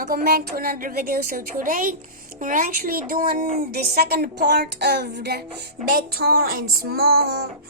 Welcome back to another video. So today we're actually doing the second part of the big, tall, and small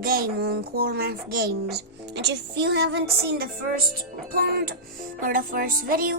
game on Core Math Games. And if you haven't seen the first part or the first video,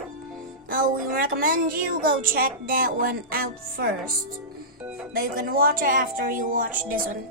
we recommend you go check that one out first. But you can watch it after you watch this one.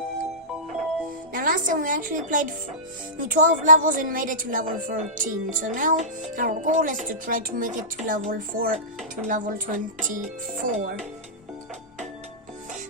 Now last time we actually played 12 levels and made it to level 14. So now our goal is to try to make it to level 4 to level 24.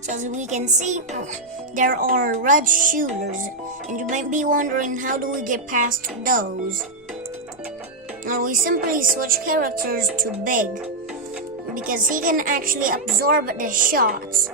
So as we can see, there are red shooters. And you might be wondering, how do we get past those? Well, we simply switch characters to Big, because he can actually absorb the shots.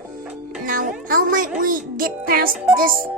Now, how might we get past this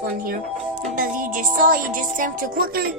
one here? Because you just have to quickly,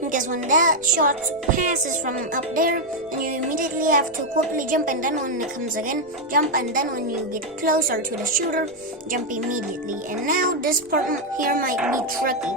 because when that shot passes from up there, then you immediately have to quickly jump, and then when it comes again, jump, and then when you get closer to the shooter, jump immediately. And now this part here might be tricky,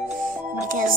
because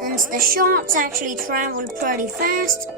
since the shots actually travel pretty fast,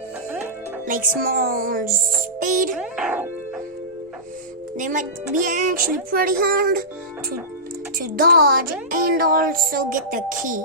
like small speed, they might be actually pretty hard to dodge and also get the key.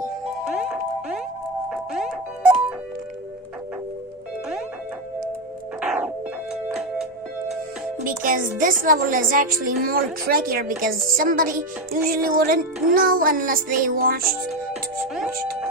Because this level is actually more trickier, because somebody usually wouldn't know unless they watched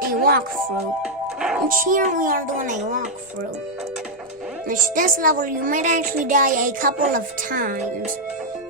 a walkthrough. And here we are doing a walkthrough. Which this level you might actually die a couple of times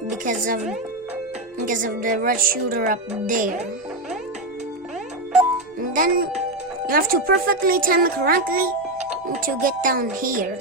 because of the red shooter up there. And then you have to perfectly time it correctly to get down here.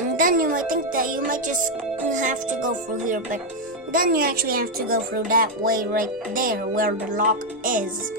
And then you might think that you might just have to go through here, but then you actually have to go through that way right there where the lock is.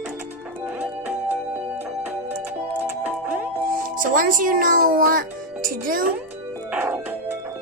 So once you know what to do,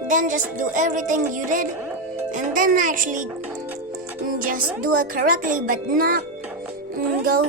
then just do everything you did, and then actually just do it correctly, but not go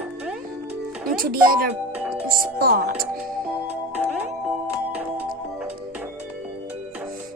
into the other spot.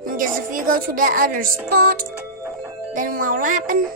Because if you go to that other spot, then what will happen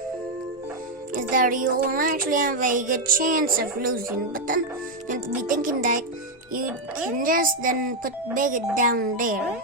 is that you will actually have a good chance of losing. But then you'll be thinking that you can just then put Big down there.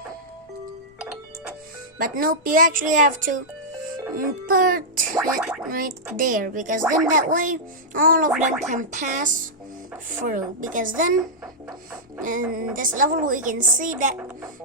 But nope, you actually have to put it right there, because then that way all of them can pass through. Because then in this level we can see that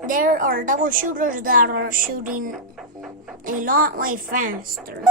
there are double shooters that are shooting a lot way faster.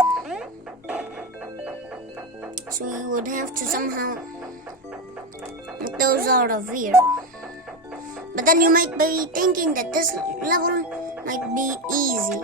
So we would have to somehow get those out of here. But then you might be thinking that this level might be easy.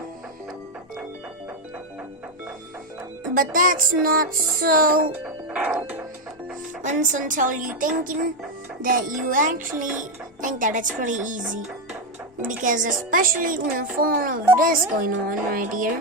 But that's not so until you thinking that you actually think that it's pretty easy. Because especially with all of this going on right here,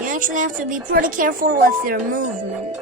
you actually have to be pretty careful with your movement.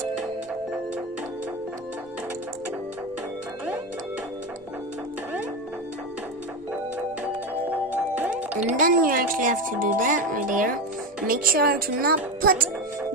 And then you actually have to do that right there. Make sure to not put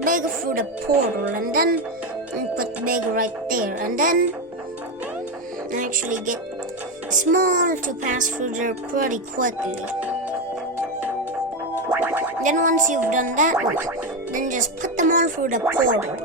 Big through the portal, and then put Big right there, and then actually get Small to pass through there pretty quickly. Then once you've done that, then just put them all through the portal.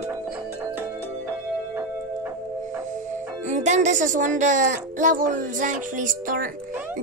And then this is when the levels actually start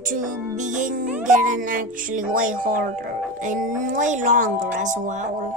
to begin getting actually way harder and way longer as well.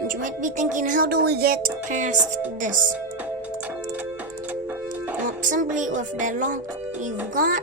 And you might be thinking, how do we get past this? Well, simply with the lock you've got,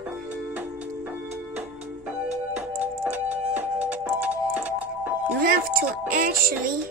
you have to actually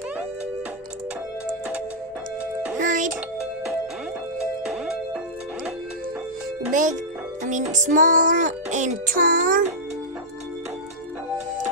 hide small and tall,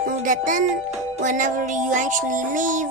so that then whenever you actually leave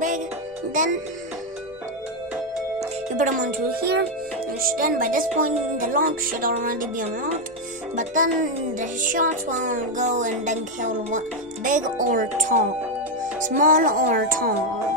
Big, then you put them onto here, which then by this point the lock should already be unlocked. But then the shots will go and then kill one, big or tall, small or tall.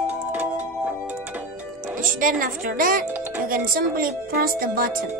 Which then after that, you can simply press the button.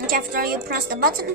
And after you press the button,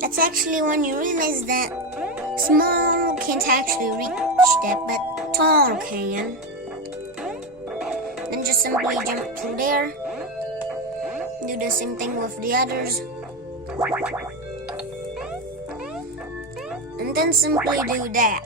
that's actually when you realize that small can't actually reach that, but tall can. Then just simply jump through there. Do the same thing with the others. And then simply do that.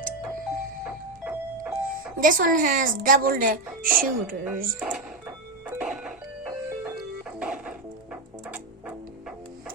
This one has double the shooters.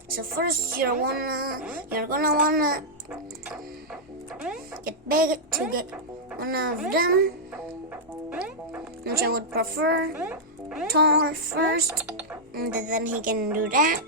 So first you're gonna wanna get big to get one of them, which I would prefer tall first, and then he can do that.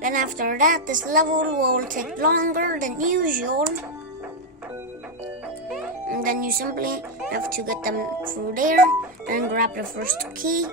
Then after that, this level will take longer than usual, and then you simply have to get them through there and grab the first key.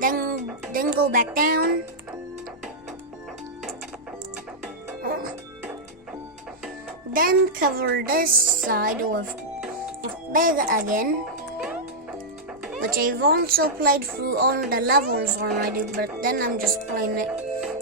Then go back down. Then cover this side with big again, which I've also played through all the levels already, but then I'm just playing it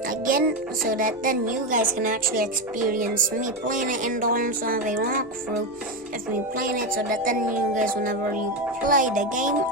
again so that then you guys can actually experience me playing it and also have a walkthrough of me playing it, so that then you guys, whenever you play the game,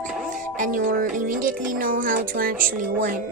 then you will immediately know how to actually win.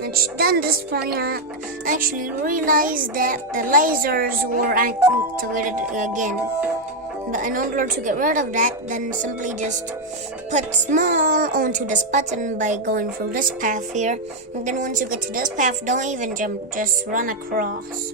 And then this point you actually realize that the lasers were activated again. But in order to get rid of that, then simply just put small onto this button by going through this path here. And then once you get to this path, don't even jump, just run across.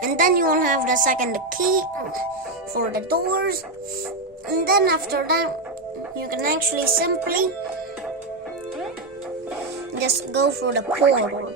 And then you will have the second key for the doors. And then after that, you can actually simply just go through the portal.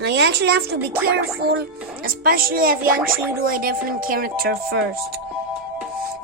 Now you actually have to be careful, especially if you actually do a different character first.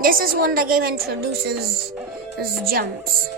This is when the game introduces jumps.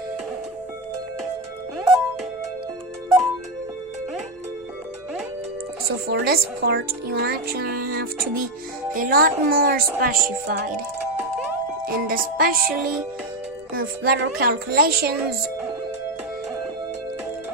So for this part, you actually have to be a lot more specified, and especially with better calculations,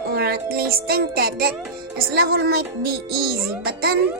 or at least think that this level might be easy, but then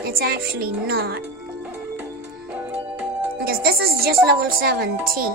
it's actually not, because this is just level 17.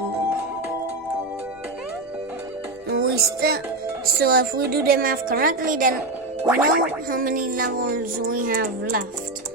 So if we do the math correctly, then we know how many levels we have left.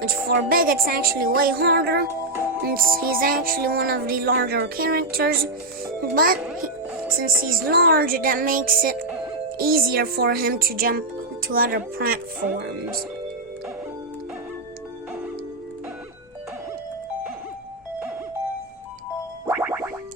Which for Big, it's actually way harder. He's actually one of the larger characters, but since he's large, that makes it easier for him to jump to other platforms.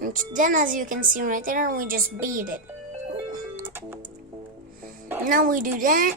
And then, as you can see right there, we just beat it. Now we do that.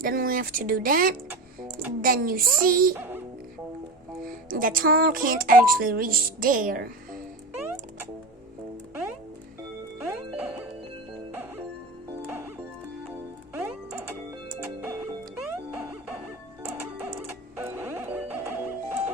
Then we have to do that. Then you see the tall can't actually reach there.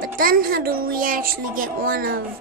But then how do we actually get one of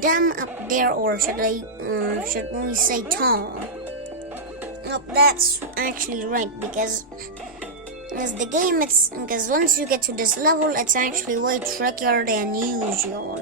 them up there, or should we say tall? Nope, that's actually right, because the game, because once you get to this level, it's actually way trickier than usual.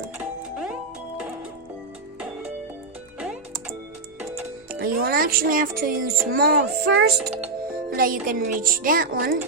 You will actually have to use small first, so that you can reach that one.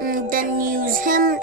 And then use him,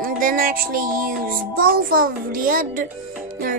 and then actually use both of the other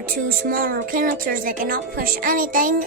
two smaller characters that cannot push anything.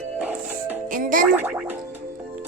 And then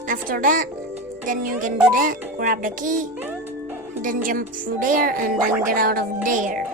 after that, then you can do that, grab the key, then jump through there, and then get out of there.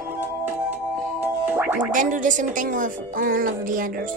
And then do the same thing with all of the others.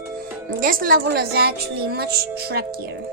This level is actually much trickier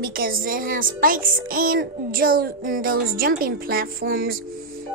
because it has spikes and those jumping platforms,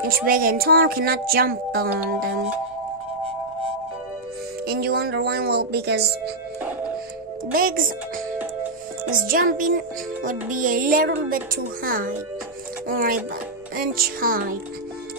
which big and tall cannot jump on them. And you wonder why? Well, because Big's jumping would be a little bit too high, or an inch high,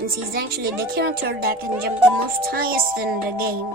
and he's actually the character that can jump the most highest in the game.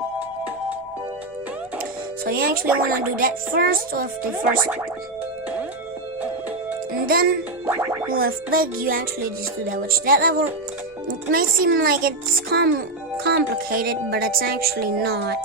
So you actually want to do that first with the first one. And then with Big, you actually just do that, which that level, it may seem like it's complicated, but it's actually not.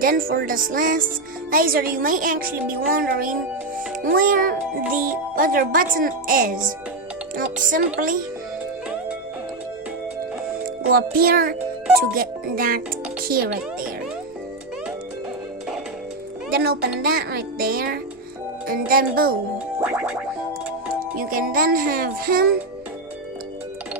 Then for this last laser, you might actually be wondering where the other button is. Well, simply go up here to get that key right there. Then open that right there, and then boom. You can then have him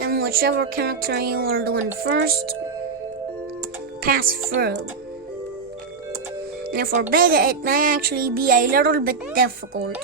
and whichever character you are doing first pass through. Now for Big, it may actually be a little bit difficult,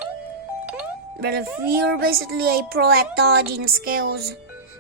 but if you're basically a pro at dodging skills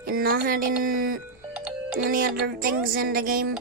and not having any other things in the game,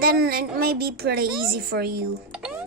then it may be pretty easy for you.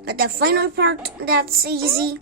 But the final part that's easy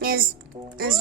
is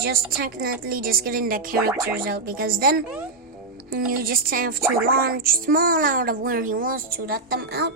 just technically just getting the characters out, because then you just have to launch Small out of where he was to let them out,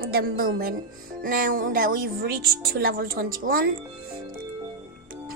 and then boom. And now that we've reached to level 21,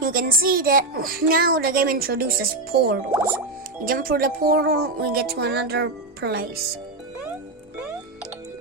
you can see that now the game introduces portals. You jump through the portal, we get to another place,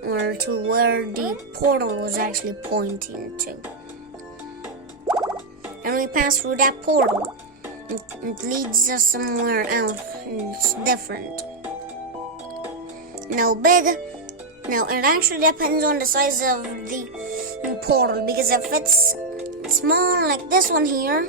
or to where the portal was actually pointing to. And we pass through that portal. It leads us somewhere else, and it's different. Now it actually depends on the size of the portal, because if it's small like this one here,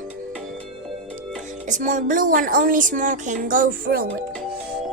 the small blue one, only small can go through it.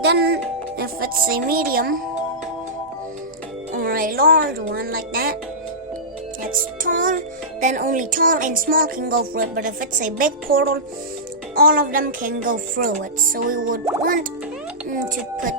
Then if it's a medium or a large one like that, it's tall, then only tall and small can go through it. But if it's a big portal, all of them can go through it. So we would want to put,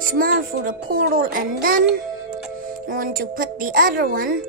small through the portal, and then you want to put the other one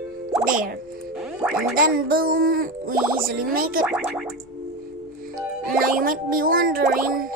there. And then boom, we easily make it. Now you might be wondering,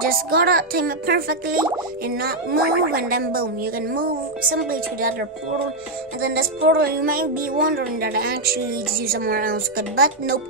just gotta time it perfectly and not move, and then boom, you can move simply to the other portal. And then this portal, you might be wondering that it actually leads you somewhere else good, but nope,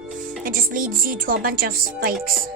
it just leads you to a bunch of spikes.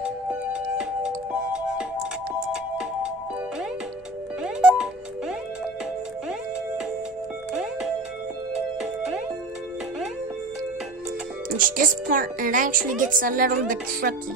Which this part, it actually gets a little bit tricky.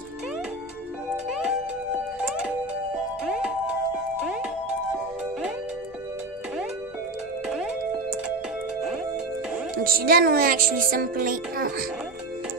Which then we actually simply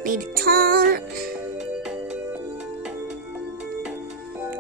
need tall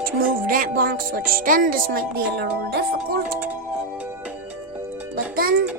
to move that box, which then this might be a little difficult. But then,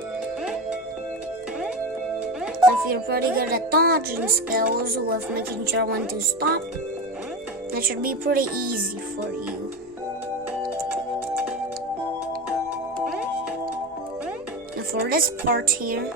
if you're pretty good at dodging skills with making sure when to stop, that should be pretty easy for you. And for this part here,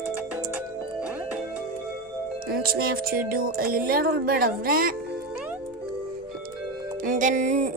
you actually have to do a little bit of that. And then,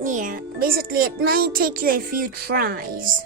basically it might take you a few tries.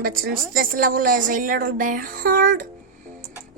But since this level is a little bit hard,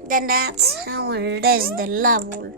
then that's how it is, the level.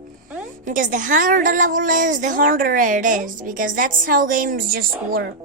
Because the higher the level is, the harder it is. Because that's how games just work.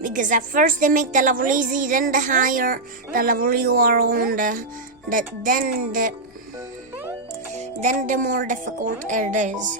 Because at first they make the level easy, then the higher the level you are on, the then the more difficult it is.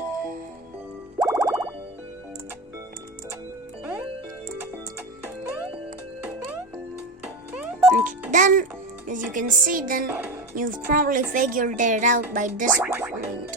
And then, as you can see, then you've probably figured it out by this point.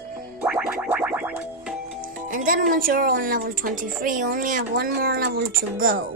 And then once you're on level 23, you only have one more level to go,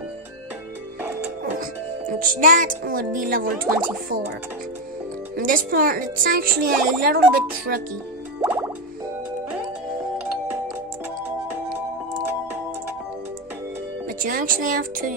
which that would be level 24. And this part, it's actually a little bit tricky. But you actually have to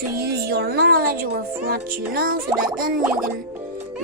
use your knowledge of what you know, so that then you can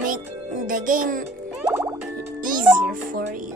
make the game easier for you.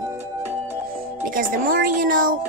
Because the more you know,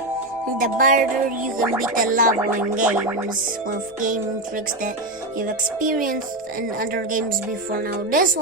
the better you can beat the level in games with game tricks that you've experienced in other games before. Now this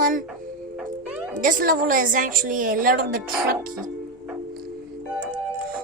level is actually a little bit tricky,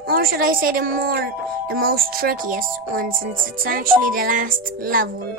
or should I say the most trickiest one, since it's actually the last level.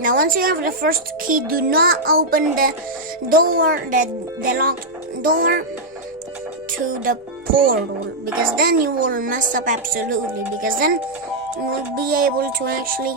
Now once you have the first key, do not open the door, the locked door to the portal, because then you will mess up absolutely, because then you won't be able to actually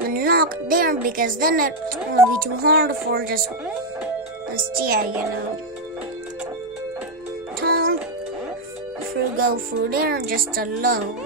unlock there, because then it will be too hard for just go through there just alone.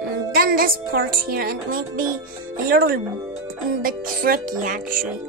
And then this part here, it might be a little bit tricky actually,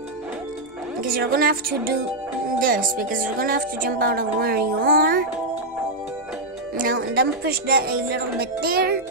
because you're gonna have to do this, because you're gonna have to jump out of where you are now, and then push that a little bit there,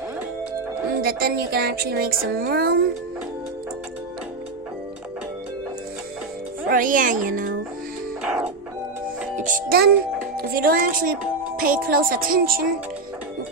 that then you can actually make some room for which then, if you don't actually pay close attention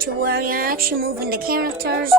to where you're actually moving the characters,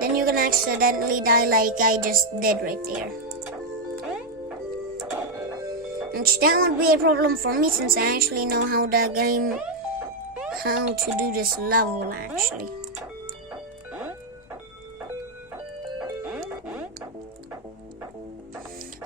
then you can accidentally die like I just did right there. Which that would be a problem for me, since I actually know how to do this level actually.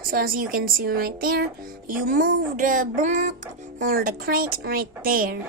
So as you can see right there, you move the block or the crate right there,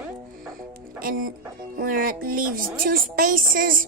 and where it leaves two spaces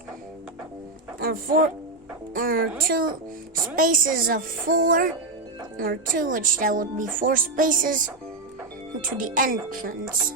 or two spaces of 4 or 2, which that would be 4 spaces to the entrance.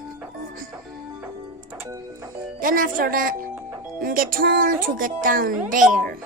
Then after that, get tall to get down there,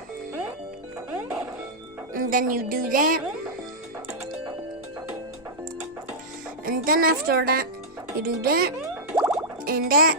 and then you do that. And then after that, you do that and that.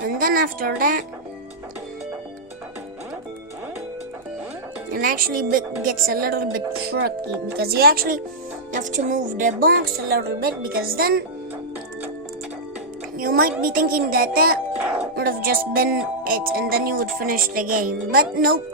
And then after that, it actually gets a little bit tricky, because you actually have to move the box a little bit, because then you might be thinking that would have just been it, and then you would finish the game. But nope.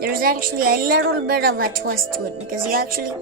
There's actually a little bit of a twist to it, because you actually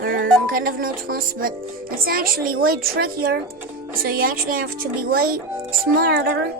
are kind of no twist, but it's actually way trickier. So you actually have to be way smarter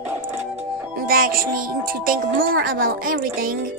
and actually to think more about everything,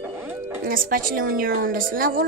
and especially when you're on this level,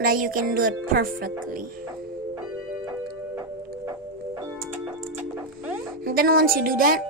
that you can do it perfectly. And then once you do that,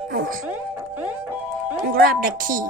grab the key.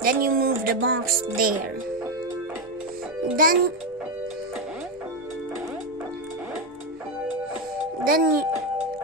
Then you move the box there.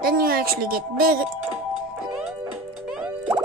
Then you actually get big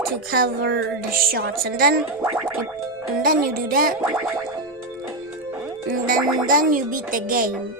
to cover the shots, and then you do that, and then you beat the game.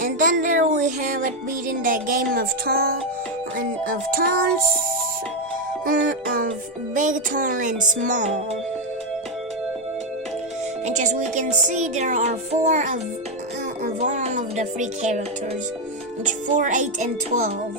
And then there we have it, beating the game of big, tall, and small. And as we can see, there are 4 of all of the 3 characters, which 4, 8, and 12.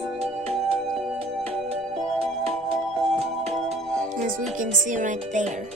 As we can see right there.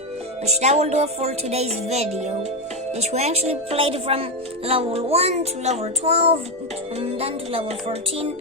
Which that will do it for today's video. which we actually played from level 1 to level 12, and then to level 14,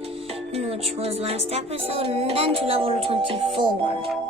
which was last episode, and then to level 24.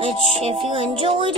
Which, if you enjoyed,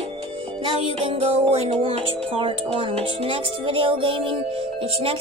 now you can go and watch part 1, which next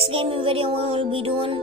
gaming video we will be doing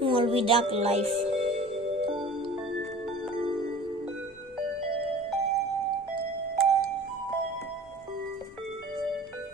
will be Duck Life.